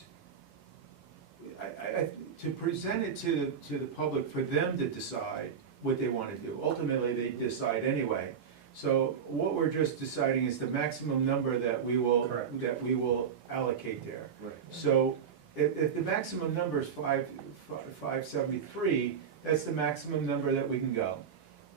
to present it to the public, for them to decide what they wanna do. Ultimately, they decide anyway. So what we're just deciding is the maximum number that we will, Correct. that we will allocate there. Right. So if the maximum number is 573, that's the maximum number that we can go,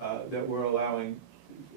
that we're allowing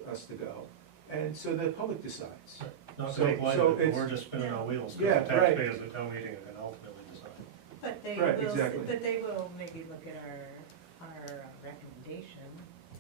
us to go. And so the public decides. Not So- to make light so of it, but it's- we're just spinning our wheels, Yeah, because the right. taxpayers at town meeting can ultimately decide. But they Right, will, exactly. but they will maybe look at our recommendation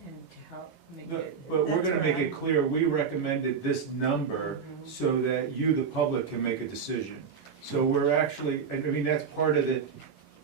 and to help make it. But we're that's gonna where make it I'm- clear, we recommended this number Mhm. so that you, the public, can make a decision. So we're actually, I mean, that's part of the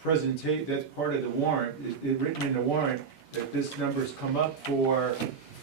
that's part of the warrant, written in the warrant, that this number's come up for,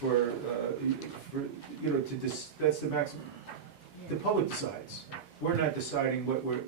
you know, that's the maximum. The public decides. We're not deciding what we're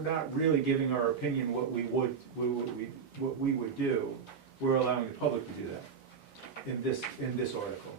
not really giving our opinion what we would do. We're allowing the public to do that in this article.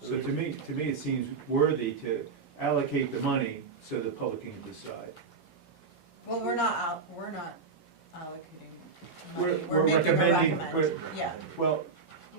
So to me, it seems worthy to allocate the money so the public can decide. Well, we're not allocating We're- money, we're we're making a recommending- recommend, yeah. Well,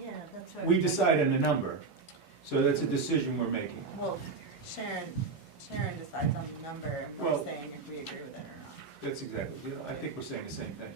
Yeah, that's what. we decide on the number, so that's a decision we're making. Well, Sharon decides on the number, and Well- we're saying if we agree with it or not. That's exactly, you know, I think we're saying the same thing.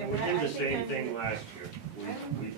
I We know, I did the think same I'm- thing last year. We I'm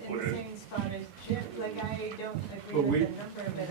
put in the it, same spot as Jim, like, I don't But agree we- with the number, but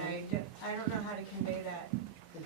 I don't know how to convey that.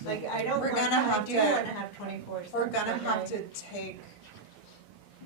Like, I don't We're want, gonna I have do to- wanna have 24/7. We're gonna but have I- to take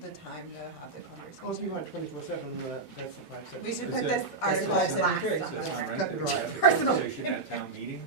the time to have the Oh, if you conversation. want 24/7, that's the 573. We should It's put a- this it's article a- as it's last a- on it's the a- warrant. Cut it right. Personal. Conversation at town meeting.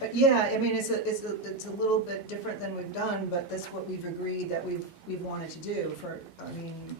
But yeah, I mean, it's a little bit different than we've done, but that's what we've agreed that we've wanted to do for, I mean,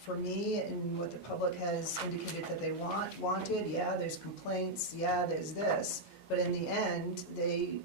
for me and what the public has indicated that they wanted, yeah, there's complaints, yeah, there's this, but in the end, they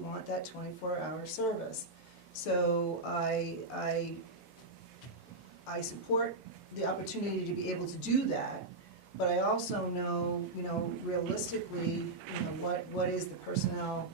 want that 24-hour service. So I support the opportunity to be able to do that, but I also know, you know, realistically, you know, what is the personnel,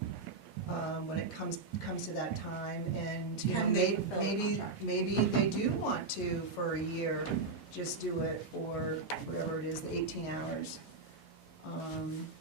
when it comes to that time, and, you know, Can they fulfill the maybe, contract? maybe they do want to, for a year, just do it for whatever it is, the 18 hours.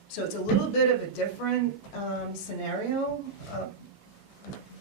So it's a little bit of a different, scenario,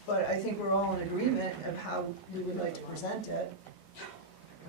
but I think we're all in agreement of how we would like to present it.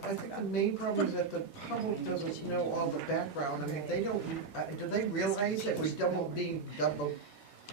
I think the main problem is that the public doesn't know all the background. I mean, they don't, do they realize that we're being double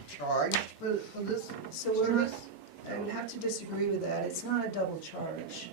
charged for this So we're not, service? I would have to disagree with that, it's not a double charge.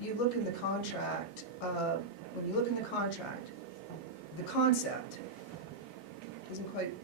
You look in the contract, when you look in the contract, the concept isn't quite.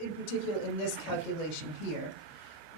In particular, in this calculation here,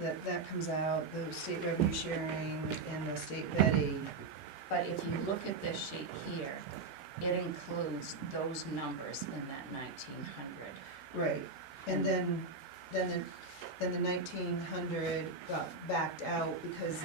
that comes out, the state revenue sharing and the state Betty. But if you look at this sheet here, it includes those numbers in that 1,900. Right, and then the 1,900 got backed out because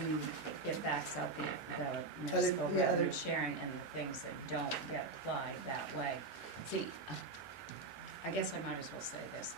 It backs out the Other- municipal yeah, revenue other- sharing and the things that don't get applied that way. See, I guess I might as well say this.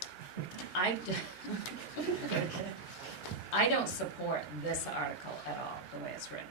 I don't support this article at all, the way it's written.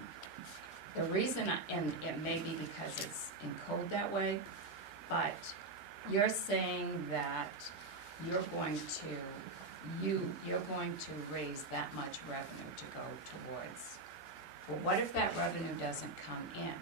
The reason, and it may be because it's in code that way, but you're saying that you're going to raise that much revenue to go towards. Well, what if that revenue doesn't come in?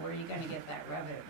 Where are you gonna get that revenue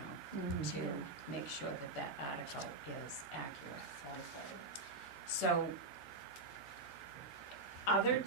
to make sure that that article is accurate? So, other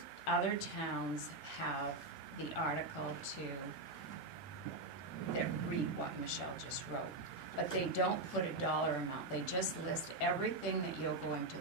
towns have the article that read what Michelle just wrote, but they don't put a dollar amount, they just list everything that you're going to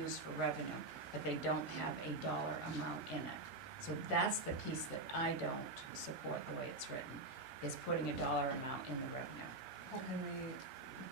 use for revenue, but they don't have a dollar amount in it. So that's the piece that I don't support the way it's written, is putting a dollar amount in the revenue. Well, can we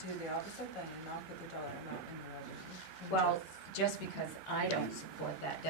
do the opposite then and not put the dollar amount in the revenue? And Well, just because I don't support that,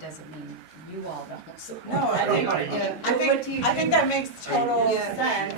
doesn't mean you all don't support it. No, I think, Yeah. I think that makes total Yeah. sense,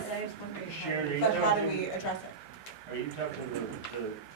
Sharon, are you but how do talking, we address it? are you talking the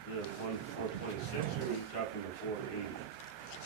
1/4/26, or are you talking the 4/8?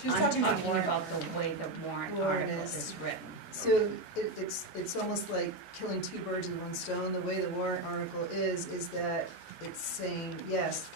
She's I'm talking about talking warrant. about the way the warrant Warrant article is- is written. So it's almost like killing two birds with one stone. The way the warrant article is that it's saying, yes,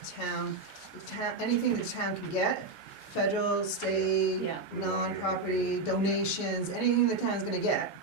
anything the town can get, federal, state, Yeah. non-property, donations, anything the town's gonna get,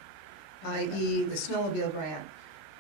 i.e. the snowmobile grant,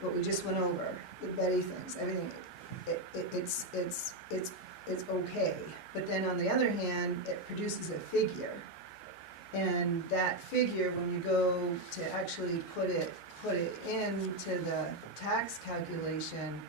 what we just went over, the Betty things, everything, it's okay. But then on the other hand, it produces a figure. And that figure, when you go to actually put it into the tax calculation,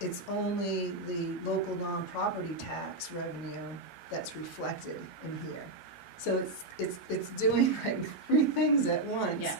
it's only the local non-property tax revenue that's reflected in here. So it's doing like three things at once Yeah.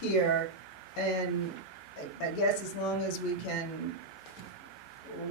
here. And I guess as long as we can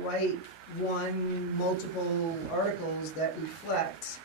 write multiple articles that reflect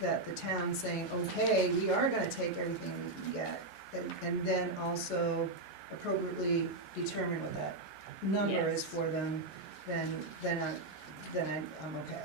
that the town's saying, okay, we are gonna take everything we get, and then also appropriately determine what that number is Yes. for them, then I'm okay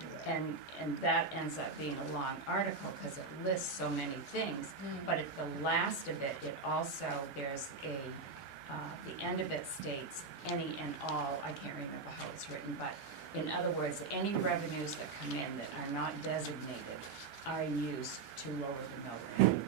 with that. And that ends up being a long article, cause it lists so many things, but at the last of it, it also, there's the end of it states, any and all, I can't remember how it's written, but in other words, any revenues that come in that are not designated are used to lower the mill rate.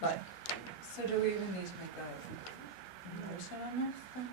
But, So do we even need to make a motion on this then?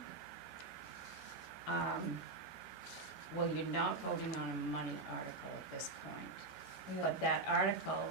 well, you're not voting on a money article at this point, Yeah. but that article,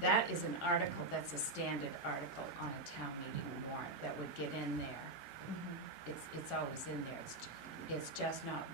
that is an article that's a standard article on a town meeting warrant that would get in there. Mhm. It's always in there, it's just not,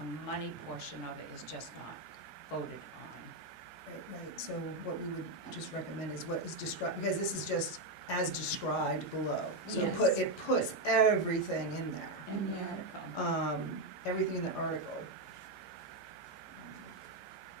a money portion of it is just not voted on. Right, so what we would just recommend is what is described, because this is just as described below. So Yes. it puts everything in there, In the article. everything in the article.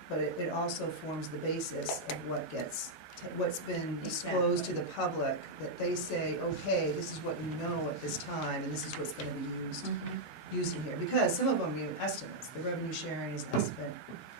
But it also forms the basis of what gets what's been disclosed to the public, that they say, okay, this is what you know at this time, and this is what's gonna be used in here, because some of them are estimates, the revenue sharing is an estimate.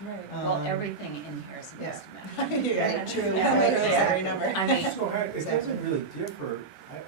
Right. Well, everything in here is an yeah. estimate. Yeah, true, Yeah, right, literally exactly. every number. I mean, So it Exactly. doesn't really differ,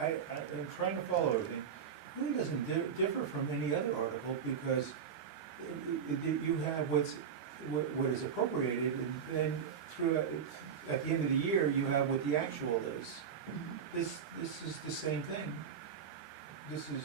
I'm trying to follow everything, it really doesn't differ from any other article, because you have what is appropriated, and then at the end of the year, you have what the actual is. This is the same thing. This is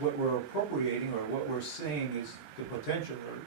what we're appropriating, or what we're saying is the potential, or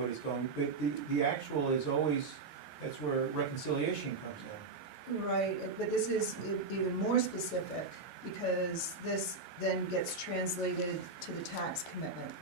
what is going, but the actual is always, that's where reconciliation comes in. Right, but this is even more specific, because this then gets translated to the tax commitment.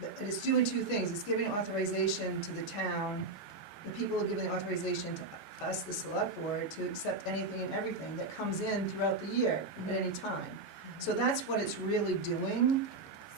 But it's doing two things, it's giving authorization to the town, the people are giving authorization to us, the select board, to accept anything and everything that comes in throughout the year, at any time. So that's what it's really doing.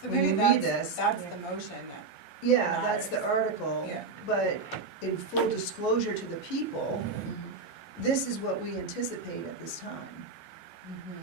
So When maybe you read this- that's the motion that, Yeah, that's the article. yeah. But in full disclosure to the people, this is what we anticipate at this time.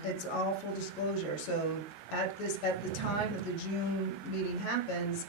It's all full disclosure, so at the time that the June meeting happens,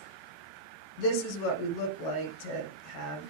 this is what we look like to have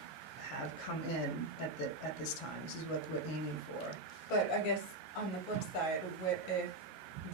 come in at this time, this is what we're aiming for. But I guess on the flip side, what if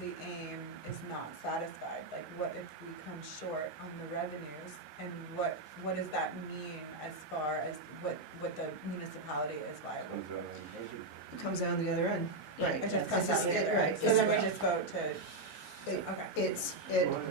the aim is not satisfied? Like, what if we come short on the revenues, and what does that mean as far as what the municipality is liable? Comes out on budget. It comes down the other end, right. It just That's comes out the other right, end, so then we it's- just vote to, It- okay. or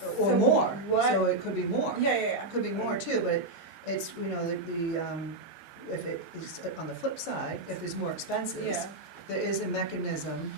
So more, what- so it could be more. Yeah. It could be more too, but it's, if it is, on the flip side, if there's more expenses, Yeah. there is a mechanism,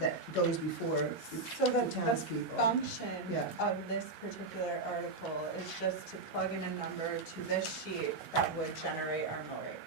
that goes before So the the townspeople. function Yeah. of this particular article is just to plug in a number to this sheet that would generate our mill rate.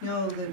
No, the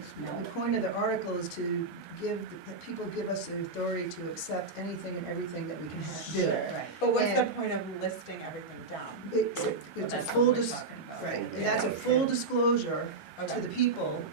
point of the article is to that people give us the authority to accept anything and everything that we can do. Sure. right. But what's the And- point of listing everything down? It's Well, a that's what full we're dis- talking about. right, and Yeah. that's a full disclosure to Okay. the people.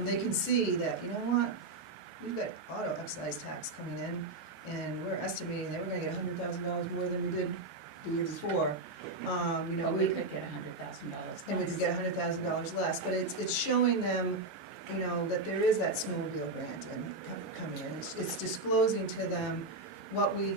They can see that, you know what, we've got auto excise tax coming in, and we're estimating that we're gonna get $100,000 more than we did the year before. But we could get $100,000 less. And we could get $100,000 less, but it's showing them, that there is that snowmobile grant coming in. It's disclosing to them what we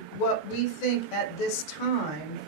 think at this time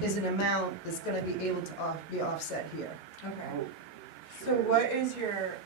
is an amount that's gonna be able to be offset here. Okay. So what is your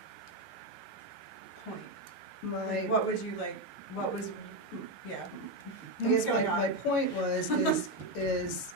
point? What would you like, what was, yeah. I guess What's going my on? point was, is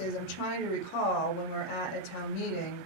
I'm trying to recall when we're at a town meeting,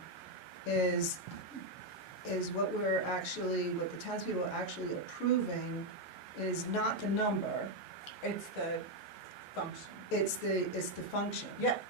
is what the townspeople are actually approving is not the number, It's the function. it's the function. Yep,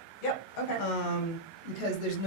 okay. Because there's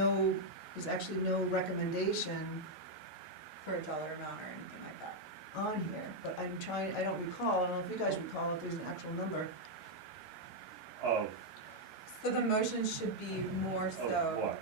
actually no recommendation For a dollar amount or anything like that. on here, but I don't recall, I don't know if you guys recall if there's an actual number. Of So the motion should be more so. what?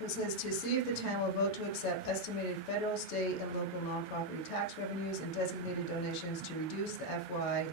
It says to see if the town will vote to accept estimated federal, state, and local non-property tax revenues and designated donations to reduce the FY,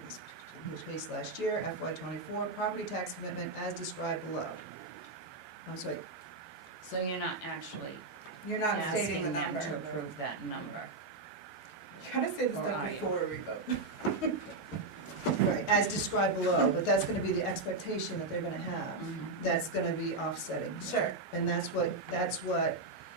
which was last year, FY '24, property tax commitment as described below. I'm sorry, So you're not actually You're not stating the asking them number. to approve that number. You gotta say this Or stuff are you? before we vote. right, as described below, but that's gonna be the expectation that they're gonna have. Mhm. That's gonna be offsetting. Sure. And that's what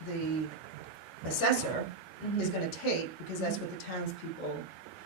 the assessor is gonna take, because that's what the townspeople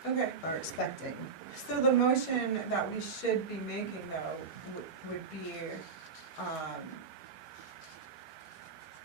Okay, are expecting. so the motion that we should be making though would be, it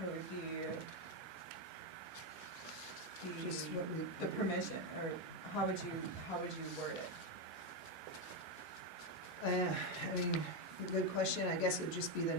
would be Just what we. the permission, or how would you word it? I mean, a good question, I guess it would just be the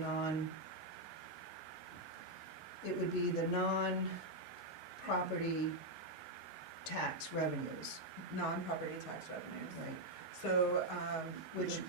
non-property tax revenues, Non-property tax revenues. right? So, Which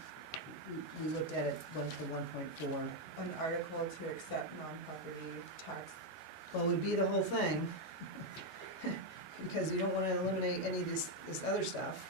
we looked at it, went to 1.4. An article to accept non-property tax. Well, it would be the whole thing, because you don't wanna eliminate any of this other stuff.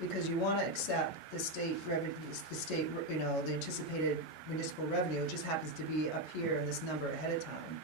Because you wanna accept the state revenue, the anticipated municipal revenue, it just happens to be up here in this number ahead of time.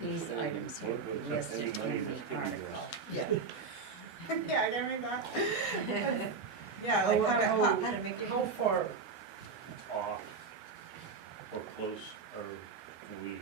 These items here be listed in the article. Yeah. Yeah, give me that. Yeah, Oh, like how How to make it. How far, Off or close are we, to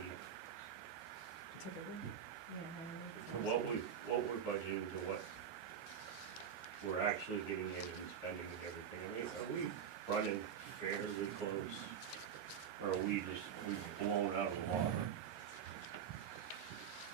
what we're budgeting to what we're actually getting in and spending and everything? I mean, are we running fairly close? Or are we blown out of the water?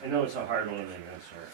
I know it's a hard one to answer.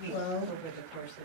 Me, Well- over the course of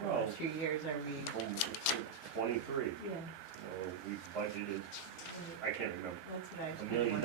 the Well- last few years, are we, 23, yeah, we budgeted, I can't remember, that's what I was. $1 million.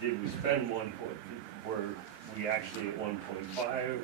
Did we spend were we actually at 1.5,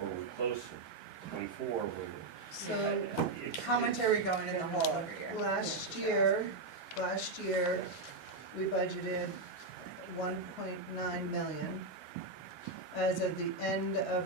or were we close to 24, were we? So, How much are we going in the hole every year? last year, we budgeted 1.9 million. As of the end of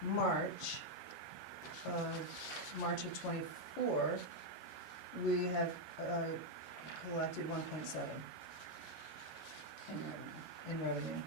March of '24, we have collected 1.7 in revenue, in revenue,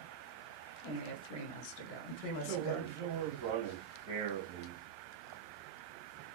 and we have 3 months to go. 3 months So ago. we're running fairly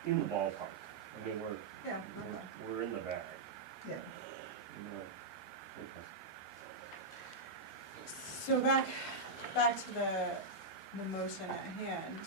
in the ballpark. I mean, Yeah. we're in the bag. Yeah. We're not- okay. So back to the motion at hand.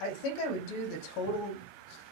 I think I would do the total,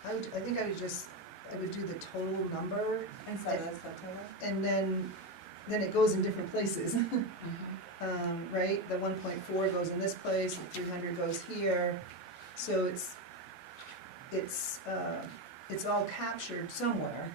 I would do the total number, Instead of the subtotal? and then it goes in different places. Mhm. Right, the 1.4 goes in this place, the 300 goes here, so it's all captured somewhere.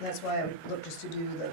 That's why I would look just to do the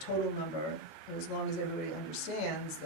total number, as long as everybody understands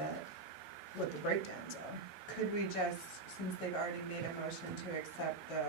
what the breakdowns are. Could we just, since they've already made a motion to accept the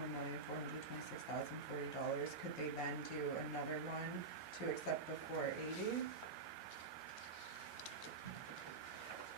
$1,426,040, could they then do another one to accept the 480?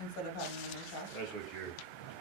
Instead of having them in check? That's what your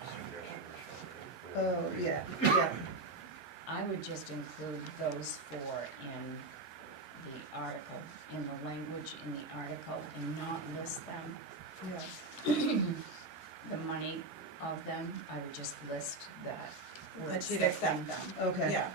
suggestion is. Oh, yeah. I would just include those 4 in the article, in the language in the article, and not list them. Yeah. The money of them, I would just list that we're That you'd accepting accept them. Okay. Yeah.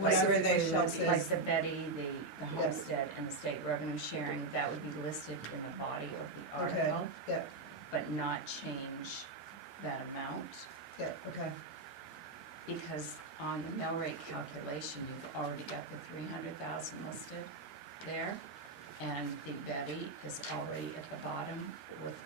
Like Whatever they shall this be. is- Like the Betty, the Yes. homestead, and the state revenue sharing, that would be listed in the body of the Okay, article, yeah, but not change that amount. yeah, okay, Because on the mill rate calculation, you've already got the 300,000 listed there. And the Betty is already at the bottom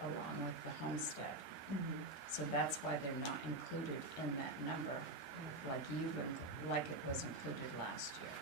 along with the homestead. Mhm. So that's why they're not included in that number, like it was included last year.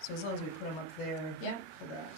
so as long as we put them up there Yeah. for that.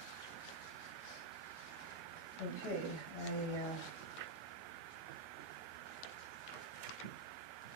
Okay,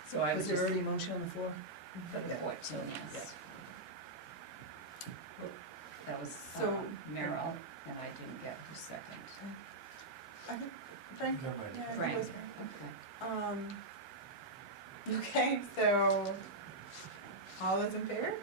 So I was was there just, already a motion on the floor? for the Yeah. 14, yes. That was So- Merrill, and I didn't get her second. I think, Frank? Yeah, I think it Frank, was okay. Okay, so, all those in favor?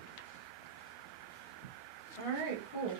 Alright, cool.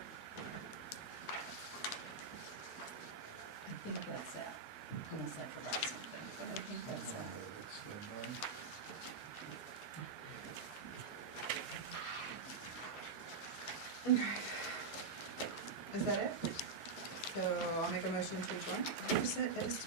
I think that's it, unless I forgot something, but I think that's it. Is that it? So, I'll make a motion to adjourn?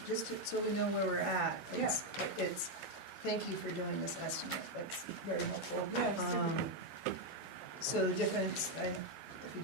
Just so we know where we're at, it's, thank you for doing this estimate, that's very helpful. Yeah, super. So the difference, if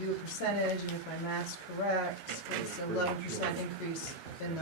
you do a percentage, and if my math's correct, it's 11% increase in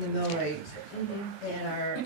the mill rate. And our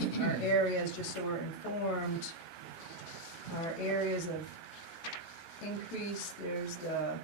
areas, just so we're informed, our areas of increase, there's the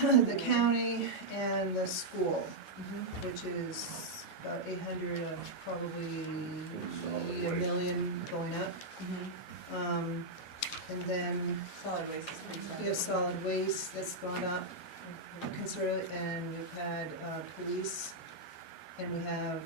the county and the school, which is about 800 of probably a million going up. And then Solid waste is pretty we have solid waste that's gone up considerably, and we've had police, and we have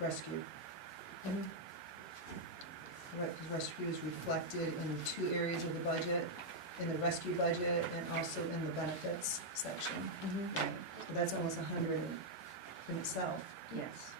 rescue. Rescue is reflected in 2 areas of the budget, in the rescue budget and also in the benefits section. Right. So that's almost 100 in itself. Yes.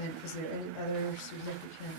And is there any other significant?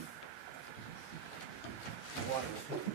The water was 55.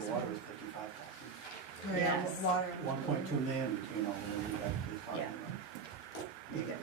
The water was 55,000. Yes. Water. 1.2 million between all of them, you actually talking Yeah. about.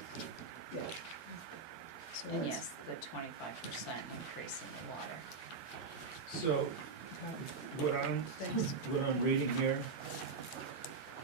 Yeah. So And that's- yes, the 25% increase in the water. So, Thanks. what I'm reading here,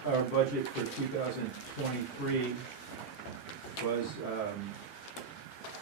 our budget for 2023 was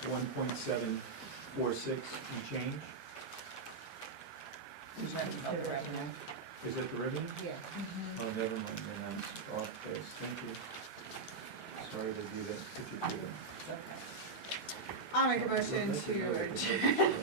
1.746 and change. Is that about the revenue? Is that the revenue? Yeah. Oh, never mind, then I'm off base, thank you. Sorry to do that, put you through that. Okay. I'll make a motion to adjourn.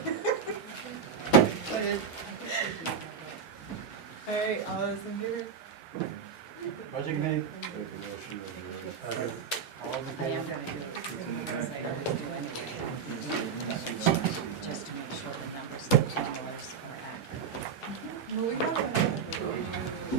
Alright, all those in favor? Budget committee, Make a motion to adjourn. all in I favor? am gonna do it because I always do anyway. Just to make sure the numbers, the dollars are accurate. Well, we have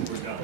We're done.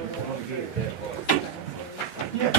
Yeah.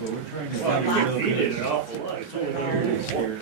But we're trying to. Well, you did an awful lot, it's only I can do it.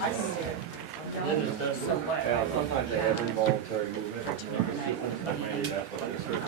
So what? Yeah, sometimes they have involuntary movement. For tomorrow night. Maybe that's what they sort of-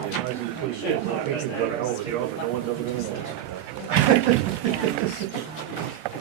Push it, I think you've done a hell of a job, but no one's ever gonna know. And,